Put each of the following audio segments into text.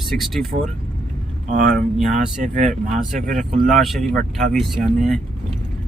64 اور یہاں سے پھر وہاں سے پھر خلا شریف 28 یعنی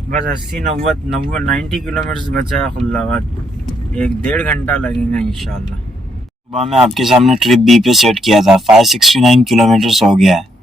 بس 90 کلومیٹر بچا ہے خلا آباد، 1.5 گھنٹہ لگیں گا انشاءاللہ۔ صبح میں آپ کے سامنے ٹرپ بی پہ سیٹ کیا تھا، 569 کلومیٹرز ہو گیا ہے۔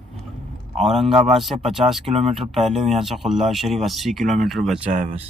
اورنگ آباد سے 50 کلومیٹر پہلے ہوں، یہاں سے خلا شریف 80 کلومیٹر بچا ہے بس۔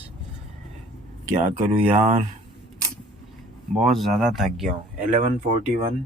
کیا کروں یار، بہت زیادہ تھک گیا ہوں۔ 11:41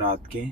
رات کے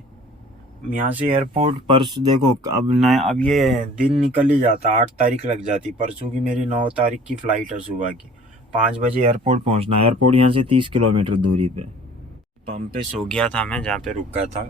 یہاں سے ایئرپورٹ پرسوں دیکھو اب یہ دن نکل ہی جاتا، 8 تاریخ لگ جاتی، پرسوں کی میری 9 تاریخ کی فلائٹ ہے صبح کی، 5 بجے ایئرپورٹ پہنچنا۔ ایئرپورٹ یہاں سے 30 کلومیٹر دوری پہ۔ پمپ پہ سو گیا تھا میں جہاں پہ رکا تھا،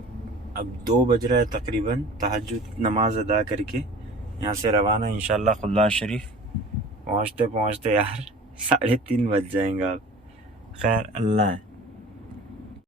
اب 2 بج رہا ہے تقریباً، تہجد نماز ادا کر کے یہاں سے روانہ انشاءاللہ خلا شریف۔ پہنچتے پہنچتے یار 3:30 بج جائیں گا، خیر اللہ ہے۔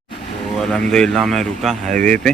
تو الحمدللہ میں رکا ہائی وے پہ،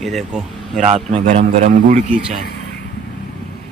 یہ دیکھو رات میں گرم گرم گڑ کی چائے،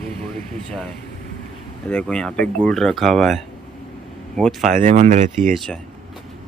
یہ گڑ کی چائے، یہ دیکھو یہاں پہ گڑ رکھا ہوا ہے، بہت فائدہ مند رہتی ہے چائے۔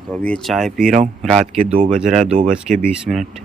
تو ابھی یہ چائے پی رہا ہوں، رات کے 2 بج رہا ہے، 2:20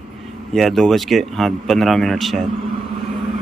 یا 2:15 شاید۔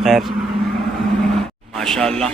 خیر ماشاءاللہ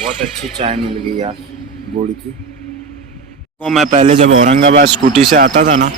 بہت اچھی چائے مل گئی یار گڑ کی۔ تو میں پہلے جب اورنگ آباد اسکوٹی سے آتا تھا نا،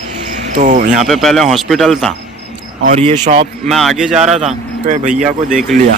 تو یہاں پہ پہلے ہاسپٹل تھا، اور یہ شاپ میں آگے جا رہا تھا تو یہ بھیا کو دیکھ لیا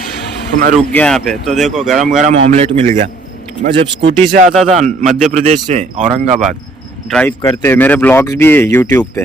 تو میں رک گیا یہاں پہ، تو دیکھو گرم گرم آملیٹ مل گیا۔ میں جب اسکوٹی سے آتا تھا مدھیہ پردیش سے اورنگ آباد ڈرائیو کرتے، میرے بلاگز بھی ہے یوٹیوب پہ،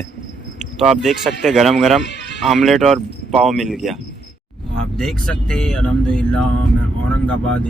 تو آپ دیکھ سکتے گرم گرم آملیٹ اور پاؤ مل گیا۔ آپ دیکھ سکتے الحمدللہ میں اورنگ آباد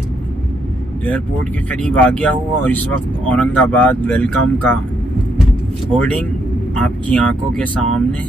ایئرپورٹ کے قریب آ گیا ہوا، اور اس وقت اورنگ آباد ویلکم کا ہورڈنگ آپ کی آنکھوں کے سامنے۔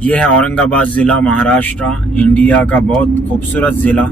یہ ہے اورنگ آباد ضلع، مہاراشٹرا، انڈیا کا بہت خوبصورت ضلع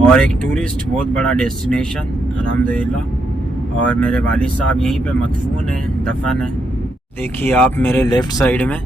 اور ایک ٹورسٹ بہت بڑا ڈیسٹینیشن الحمدللہ، اور میرے والد صاحب یہیں پہ مدفون ہیں، دفن ہے۔ دیکھیے آپ میرے لیفٹ سائیڈ میں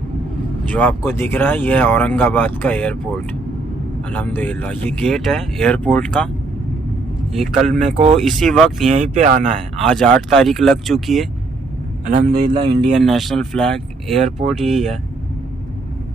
جو آپ کو دکھ رہا ہے، یہ ہے اورنگ آباد کا ایئرپورٹ الحمدللہ۔ یہ گیٹ ہے ایئرپورٹ کا، یہ کل میرے کو اسی وقت یہیں پہ آنا ہے، آج 8 تاریخ لگ چکی ہے الحمدللہ۔ انڈین نیشنل فلیگ ایئرپورٹ یہی ہے،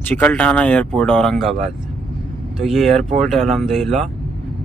چکل ٹھانہ ایئرپورٹ اورنگ آباد۔ تو یہ ایئرپورٹ ہے الحمدللہ،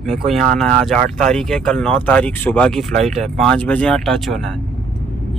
میرے کو یہاں آنا ہے، آج 8 تاریخ ہے، کل 9 تاریخ صبح کی فلائٹ ہے، 5 بجے یہاں ٹچ ہونا ہے،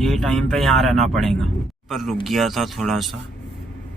یہ ٹائم پہ یہاں رہنا پڑے گا۔ پر رک گیا تھا تھوڑا سا،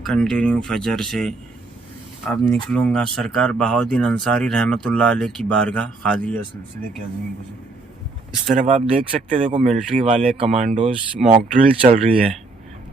کنٹینیو فجر سے اب نکلوں گا سرکار بہاؤالدین انصاری رحمۃ اللہ علیہ کی بارگاہ، قادریہ سلسلے کے عظیم بزرگ۔ اس طرف آپ دیکھ سکتے، دیکھو ملٹری والے کمانڈوز موک ڈرل چل رہی ہے،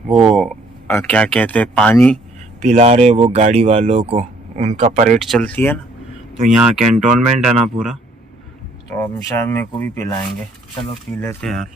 وہ کیا کہتے ہیں پانی پلا رہے وہ گاڑی والوں کو، ان کا پریڈ چلتی ہے نا، تو یہاں کینٹونمنٹ ہے نا پورا، تو اب شاید میرے کو بھی پلائیں گے، چلو پی لیتے یار۔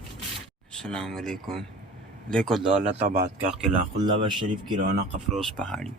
السلام علیکم۔ دیکھو دولت آباد کا قلعہ، خلا آباد شریف کی رونق افروز پہاڑی۔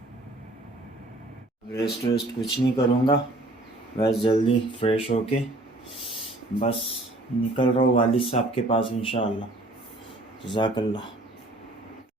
ریسٹ کچھ نہیں کروں گا، بس جلدی فریش ہو کے بس نکل رہا ہوں والد صاحب کے پاس انشاءاللہ۔ جزاک اللہ۔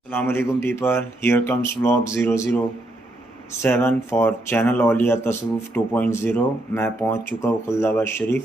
السلام علیکم people, here comes vlog 007 for channel اولیاء تصوف 2.0۔ میں پہنچ چکا ہوں خلا آباد شریف،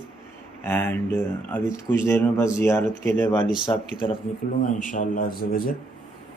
اینڈ ابھی کچھ دیر میں بس زیارت کے لیے والد صاحب کی طرف نکلوں گا انشاءاللہ عز و جل۔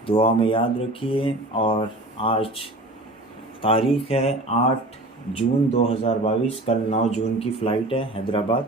دعا میں یاد رکھیے، اور آج تاریخ ہے 8 جون 2022، کل 9 جون کی فلائٹ ہے حیدرآباد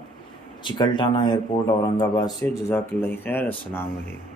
چکل ٹھانہ ایئرپورٹ اورنگ آباد سے۔ جزاک اللہ خیر، السلام علیکم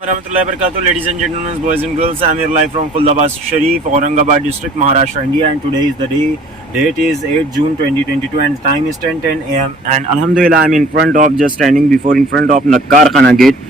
ورحمۃ اللہ وبرکاتہ۔ Ladies and gentleman, boys and girls, I am here live from Khuldabad Sharif, Aurangabad district, Maharashtra, India, and today is the day, date is 8 June 2022 and time is 10:10 am and alhamdulillah I'm in front of, just standing before in front of Nagar Khana gate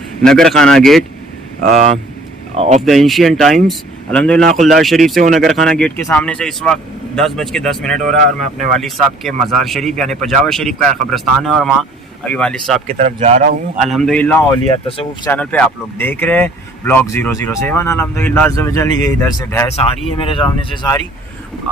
of the ancient times الحمدللہ۔ خلا شریف سے وہ نگر خانہ get کے سامنے سے اس وقت 10:10 ہو رہا ہے، اور میں اپنے والد صاحب کے مزار شریف یعنی پجاور شریف کا قبرستان ہے، اور وہاں ابھی والد صاحب کی طرف جا رہا ہوں الحمدللہ۔ اولیاء تصوف چینل پہ آپ لوگ دیکھ رہے ہیں بلاگ 007 الحمدللہ عز و جل۔ یہ ادھر سے بھینس آ رہی ہے میرے سامنے سے ساری،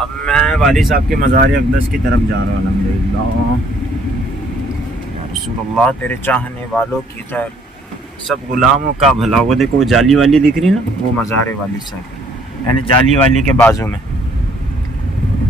اب میں والد صاحب کے مزار اقدس کی طرف جا رہا ہوں الحمدللہ۔ یا رسول اللہ تیرے چاہنے والوں کی خیر، سب غلاموں کا بھلا۔ وہ دیکھو وہ جالی والی دکھ رہی نا، وہ مزار والد صاحب یعنی جالی والی کے بازو میں۔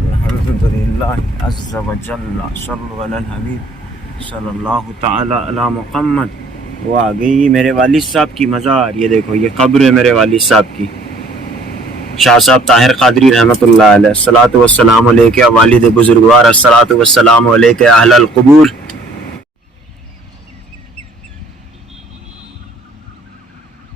الحمدللہ عز و جل، صلو علی الحبیب صلی اللہ تعالی علی محمد۔ وہ آ گئی میرے والد صاحب کی مزار، یہ دیکھو یہ قبر ہے میرے والد صاحب کی۔ شاہ صاحب طاہر قادری رحمۃ اللہ علیہ. الصلاۃ والسلام علیکہ والد بزرگوار. الصلاۃ والسلام علیکہ اہل القبور.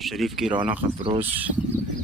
شریف کی رونق افروز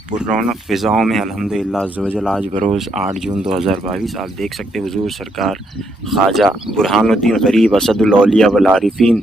پر رونق فضاؤں میں الحمدللہ عزوجل آج بروز 8 جون 2022 آپ دیکھ سکتے حضور سرکار خواجہ برہان الدین غریب اسد الاولیاء والعارفین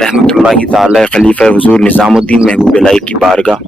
رحمۃ اللہ تعالی خلیفہ حضور نظام الدین محبوب الہی کی بارگاہ،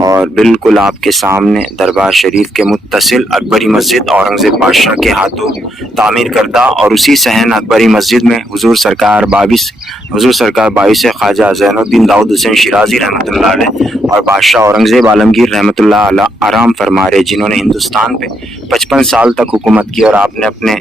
اور بالکل آپ کے سامنے دربار شریف کے متصل اکبری مسجد اورنگزیب بادشاہ کے ہاتھوں تعمیر کردہ، اور اسی صحن اکبری مسجد میں حضور سرکار بائیس خواجہ زین الدین داؤد حسین شیرازی رحمۃ اللہ علیہ اور بادشاہ اورنگزیب عالمگیر رحمۃ اللہ علیہ آرام فرما رہے، جنہوں نے ہندوستان پہ 55 سال تک حکومت کی، اور آپ نے اپنے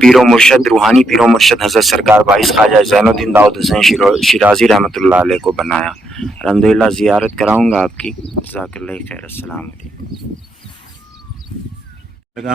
پیر و مرشد روحانی پیر و مرشد حضرت سرکار بائیس خواجہ زین الدین داؤد حسین شیرازی رحمۃ اللہ علیہ کو بنایا. الحمدللہ زیارت کراؤں گا آپ کی. جزاک اللہ خیر. السلام علیکم.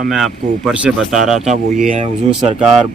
میں آپ کو اوپر سے بتا رہا تھا وہ یہ ہے حضور سرکار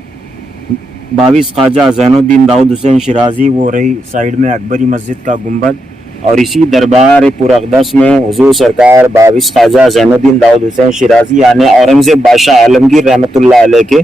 22 خواجہ زین الدین داؤد حسین شیرازی، وہ رہی سائیڈ میں اکبری مسجد کا گنبد، اور اسی دربار پر اقدس میں حضور سرکار 22 خواجہ زین الدین داؤد حسین شیرازی یعنی اورنگزیب بادشاہ عالمگیر رحمۃ اللہ علیہ کے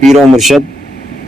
پیر و مرشد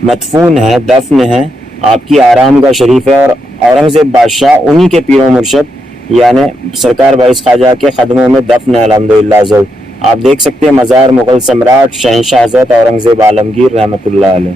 مدفون ہیں، دفن ہیں. آپ کی آرام کا شریف ہے، اور اورنگزیب بادشاہ انہی کے پیر و مرشد یعنی سرکار 22 خواجہ کے قدموں میں دفن ہے الحمدللہ. آپ دیکھ سکتے ہیں مزار مغل سمراٹ شہنشاہ حضرت اورنگزیب عالمگیر رحمۃ اللہ علیہ.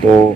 تو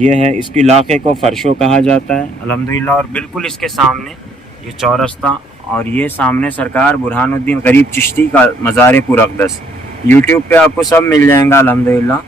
یہ ہے، اس کے علاقے کو فرشو کہا جاتا ہے الحمدللہ. اور بالکل اس کے سامنے یہ چورستہ، اور یہ سامنے سرکار برہان الدین غریب چشتی کا مزار پر اقدس. یوٹیوب پہ آپ کو سب مل جائیں گا الحمدللہ.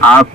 آپ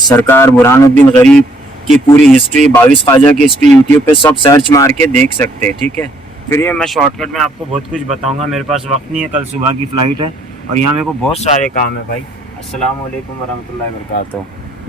سرکار برہان الدین غریب کی پوری ہسٹری 22 خواجہ کی ہسٹری یوٹیوب پہ سب سرچ مار کے دیکھ سکتے ہیں. ٹھیک ہے، پھر یہ میں شارٹ کٹ میں آپ کو بہت کچھ بتاؤں گا، میرے پاس وقت نہیں ہے، کل صبح کی فلائٹ ہے اور یہاں میرے کو بہت سارے کام ہے بھائی. السلام علیکم ورحمۃ اللہ وبرکاتہ.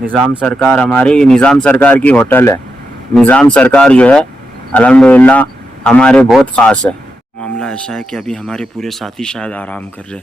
نظام سرکار ہمارے، یہ نظام سرکار کی ہوٹل ہے. نظام سرکار جو ہے الحمدللہ ہمارے بہت خاص ہے. معاملہ ایسا ہے کہ ابھی ہمارے پورے ساتھی شاید آرام کر رہے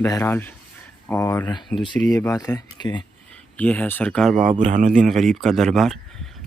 بہرحال. اور دوسری یہ بات ہے کہ یہ ہے سرکار بابا برہان الدین غریب کا دربار،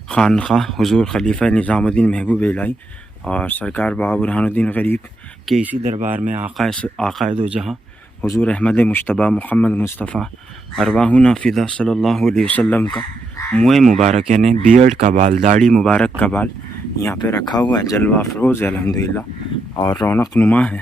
خانقاہ حضور خلیفہ نظام الدین محبوب الہی، اور سرکار بابا برہان الدین غریب کے اسی دربار میں آقا دو جہاں حضور احمد مجتبیٰ محمد مصطفیٰ ارواحنا فدا صلی اللہ علیہ وسلم کا منہ مبارک یعنی بیئرڈ کا بال، داڑھی مبارک کا بال یہاں پہ رکھا ہوا ہے. جلوہ افروز ہے الحمدللہ، اور رونق نما ہے،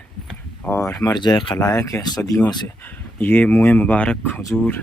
اور مرجع خلائق ہے صدیوں سے. یہ منہ مبارک حضور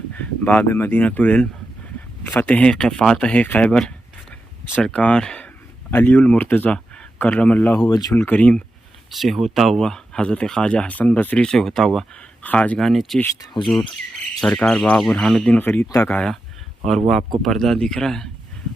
باب مدینۃ العلم فاتح خیبر سرکار علی المرتضیٰ کرم اللہ وجہ الکریم سے ہوتا ہوا، حضرت خواجہ حسن بصری سے ہوتا ہوا خواجگان چشت حضور سرکار بابا برہان الدین غریب تک آیا. اور وہ آپ کو پردہ دکھ رہا ہے،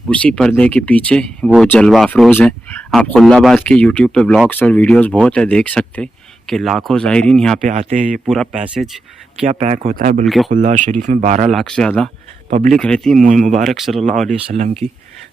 اسی پردے کے پیچھے وہ جلوہ افروز ہے. آپ خلد آباد کے یوٹیوب پہ بلاگس اور ویڈیوز بہت ہے، دیکھ سکتے کہ لاکھوں زائرین یہاں پہ آتے ہیں. یہ پورا پیسیج کیا پیک ہوتا ہے، بلکہ خلد آباد شریف میں 12 لاکھ سے زیادہ پبلک رہتی ہے منہ مبارک صلی اللہ علیہ وسلم کی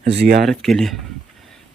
زیارت کے لیے.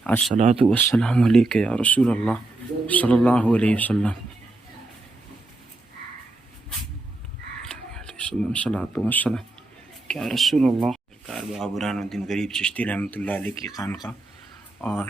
الصلاۃ والسلام علیکہ یا رسول اللہ صلی اللہ علیہ وسلم. الصلاۃ والسلام کیا رسول اللہ. سرکار بابا برہان الدین غریب چشتی رحمۃ اللہ علیہ کی خانقاہ، اور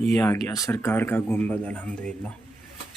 یہ آ گیا سرکار کا گنبد الحمدللہ.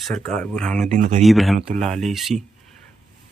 سرکار برہان الدین غریب رحمۃ اللہ علیہ اسی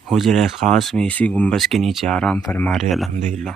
حجرہ خاص میں اسی گنبد کے نیچے آرام فرما رہے الحمدللہ.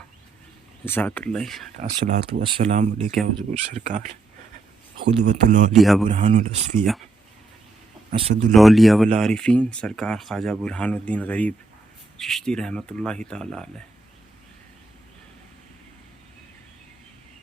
جزاک اللہ. الصلاۃ والسلام علیکہ حضور سرکار قدوۃ الاولیاء برہان الاصفیاء اسد الاولیاء والعارفین سرکار خواجہ برہان الدین غریب چشتی رحمۃ اللہ تعالی علیہ.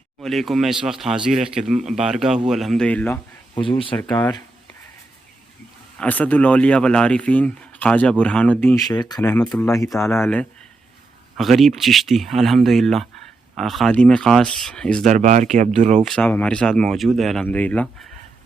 السلام علیکم. میں اس وقت حاضر بارگاہ ہوں الحمدللہ حضور سرکار اسد الاولیاء والعارفین خواجہ برہان الدین شیخ رحمۃ اللہ تعالی علیہ غریب چشتی الحمدللہ. خادم خاص اس دربار کے عبدالرؤف صاحب ہمارے ساتھ موجود ہے الحمدللہ.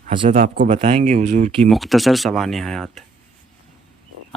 حضرت آپ کو بتائیں گے حضور کی مختصر سوانح حیات.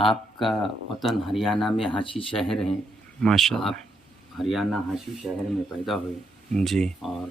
آپ کا وطن ہریانہ میں ہاشی شہر ہیں ماشاء اللہ. آپ ہریانہ ہاشی شہر میں پیدا ہوئے جی. اور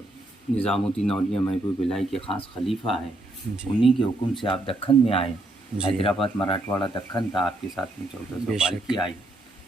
نظام الدین اولیاء محبوب الہی کے خاص خلیفہ ہیں. جی. انہی کے حکم سے آپ دکن میں آئے. جی. حیدرآباد مراٹھواڑہ دکن تھا آپ کے ساتھ میں 1440 کی آئی.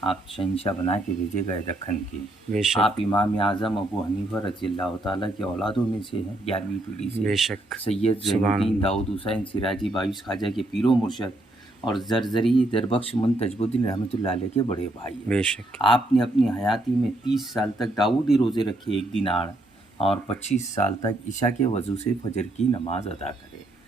آپ شہنشاہ بنا کے بھیجے گئے دکن کے. بے شک آپ امام اعظم ابو حنیفہ رضی اللہ تعالیٰ کے اولادوں میں سے ہیں, 11ویں پیڑھی سے. بے شک سید زین سبحان الدین اللہ داؤد حسین سراجی بایوس خواجہ کے پیر و مرشد اور زرزری دربخش من تجب الدین رحمۃ اللہ علیہ کے بڑے بھائی ہیں. بے شک آپ نے اپنی حیاتی میں 30 سال تک داؤدی روزے رکھے ایک دن آڑ, اور 25 سال تک عشاء کے وضو سے فجر کی نماز ادا کرے.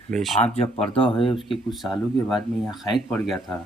بے شک آپ جب پردہ ہوئے اس کے کچھ سالوں کے بعد میں یہاں قید پڑ گیا تھا.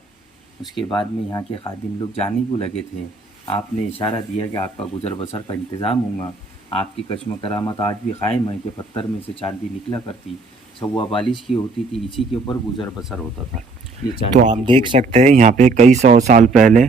اس کے بعد میں یہاں کے خادم لوگ جانے کو لگے تھے. آپ نے اشارہ دیا کہ آپ کا گزر بسر کا انتظام ہوں گا. آپ کی کشم کرامت آج بھی قائم ہے کہ پتھر میں سے چاندی نکلا کرتی, سوا بالش کی ہوتی تھی, اسی کے اوپر گزر بسر ہوتا تھا. یہ چاندی تو آپ کی دیکھ سکتے ہیں یہاں پہ کئی سو سال پہلے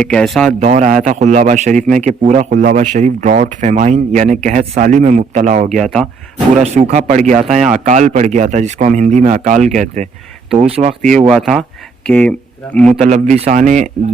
ایک ایسا دور آیا تھا خلد آباد شریف میں کہ پورا خلد آباد شریف ڈراٹ فیمائن یعنی قحط سالی میں مبتلا ہو گیا تھا. پورا سوکھا پڑ گیا تھا یا اکال پڑ گیا تھا, جس کو ہم ہندی میں اکال کہتے. تو اس وقت یہ ہوا تھا کہ متلبسان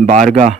بارگاہ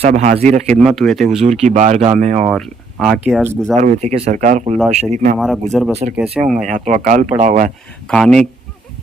سب حاضر خدمت ہوئے تھے حضور کی بارگاہ میں, اور آ کے عرض گزار ہوئے تھے کہ سرکار خلد آباد شریف میں ہمارا گزر بسر کیسے ہوں گا, یہاں تو اکال پڑا ہوا ہے, کھانے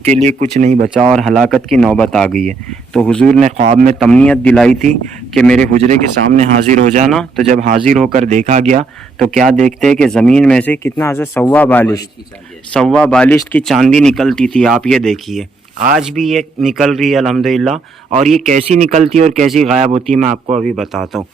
کے لیے کچھ نہیں بچا اور ہلاکت کی نوبت آ گئی ہے. تو حضور نے خواب میں تمنیت دلائی تھی کہ میرے حجرے کے سامنے حاضر ہو جانا. تو جب حاضر ہو کر دیکھا گیا تو کیا دیکھتے کہ زمین میں سے کتنا حضرت سوا بالشت کی چاندی نکلتی تھی. آپ یہ دیکھیے آج بھی یہ نکل رہی ہے الحمدللہ. اور یہ کیسی نکلتی ہے اور کیسی غائب ہوتی ہے میں آپ کو ابھی بتاتا ہوں.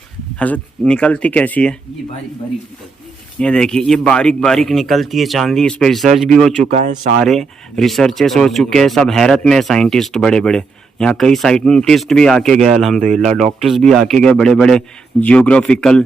حضرت نکلتی کیسی ہے, یہ باریک باریک نکلتی ہے. یہ دیکھیے یہ باریک باریک نکلتی ہے چاندی. اس پہ ریسرچ بھی ہو چکا ہے, سارے ریسرچز ہو چکے ہیں, سب حیرت میں سائنٹسٹ بڑے بڑے. یہاں کئی سائنٹسٹ بھی آ کے گئے الحمدللہ, ڈاکٹرز بھی آ کے گئے بڑے بڑے. جیوگرافیکل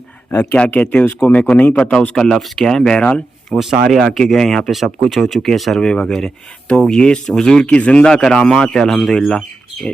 کیا کہتے ہیں اس کو, میرے کو نہیں پتا اس کا لفظ کیا ہے, بہرحال وہ سارے آ کے گئے. یہاں پہ سب کچھ ہو چکے ہیں سروے وغیرہ. تو یہ حضور کی زندہ کرامات ہے الحمدللہ.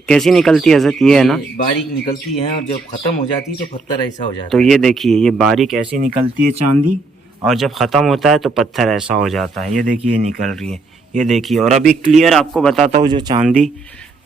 کیسی نکلتی ہے حضرت, یہ ہے نا باریک نکلتی ہے, اور جب ختم ہو جاتی تو پتھر ایسا ہو جاتا تو ہے. یہ دیکھیے یہ باریک ایسی نکلتی ہے چاندی, اور جب ختم ہوتا ہے تو پتھر ایسا ہو جاتا ہے. یہ دیکھیے یہ نکل رہی ہے, یہ دیکھیے. اور ابھی کلیئر آپ کو بتاتا ہوں جو چاندی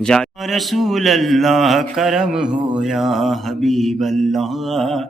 جا رسول اللہ کرم ہو یا حبیب اللہ,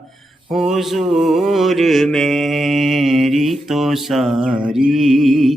حضور میری تو ساری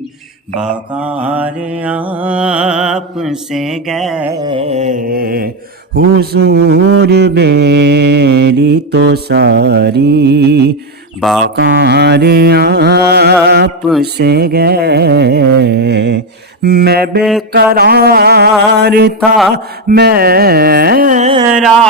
باقار آپ سے گئے. حضور میری تو ساری باقار آپ سے گئے. میں بے قرار تھا میرا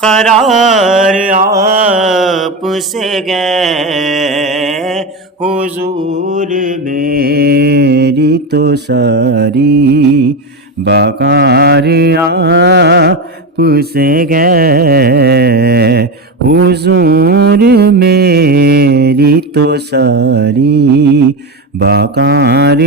قرار آپ سے گئے. حضور میری تو ساری باقار آپ سے گئے. حضور میری تو ساری باقار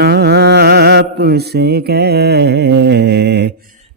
آپ سے گئے.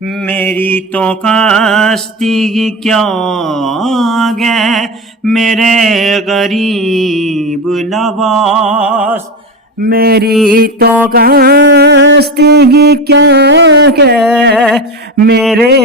میری تو کشتی کیا گئے میرے غریب نواز. میری تو کشتی کیا گئے میرے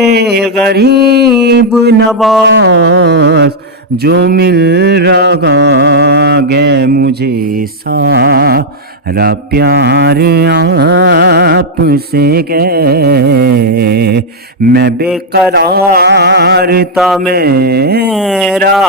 غریب نواز. جو مل رہا گے مجھے سارا پیار آپ سے گئے. میں بے قرار تھا میرا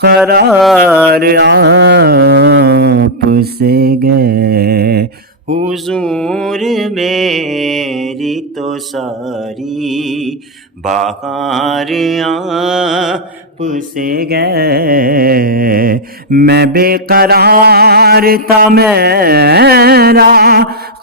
قرار آپ سے گئے. حضور میری تو ساری باقار آپ سے گئے. میں بے قرار تھا میرا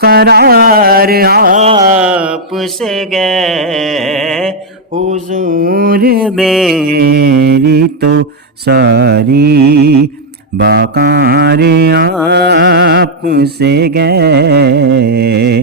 قرار آپ سے گئے. حضور میری تو ساری باقار آپ سے گئے.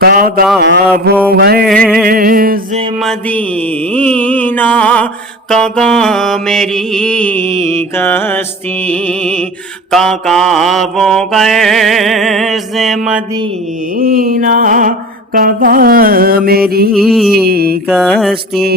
کاغا وہ غیظ مدینہ کاغا میری کشتی. کاغا وہ غیظ مدینہ کاغا میری کشتی.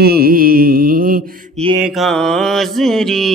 یہ حاضری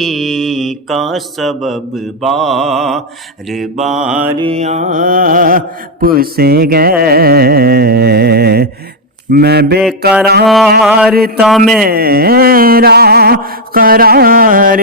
کا سبب بار بار آپ سے گئے. میں بے قرار تھا میرا قرار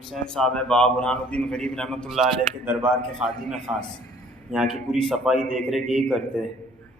حسین صاحب ہے بابا برہان الدین غریب رحمۃ اللہ علیہ کے دربار کے خادم خاص، یہاں کی پوری صفائی دیکھ ریکھ یہی کرتے ہیں۔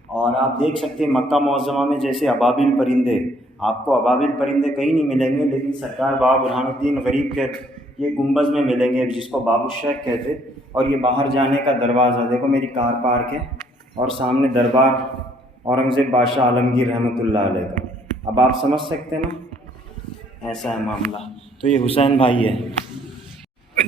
اور آپ دیکھ سکتے ہیں مکہ معظمہ میں جیسے ابابیل پرندے، آپ کو ابابیل پرندے کہیں نہیں ملیں گے، لیکن سرکار بابا برہان الدین غریب کے یہ گنبد میں ملیں گے، جس کو باب الشیخ کہتے۔ اور یہ باہر جانے کا دروازہ، دیکھو میری کار پارک ہے اور سامنے دربار اورنگزیب بادشاہ عالمگیر رحمۃ اللہ علیہ کا۔ اب آپ سمجھ سکتے ہیں نا، ایسا ہے معاملہ۔ تو یہ حسین بھائی ہے،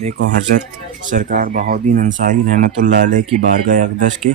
دیکھو حضرت سرکار بہاؤالدین انصاری رحمۃ اللہ علیہ کی بارگاہ اقدس کے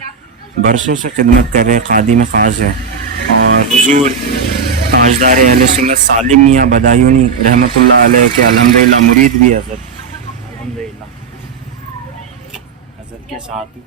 برسوں سے خدمت کر رہے خادم خاص ہے، اور حضور تاجدار اہل سنت سالم میاں بدایونی رحمۃ اللہ علیہ کے الحمدللہ مرید بھی ہے حضرت، الحمدللہ حضرت کے ساتھ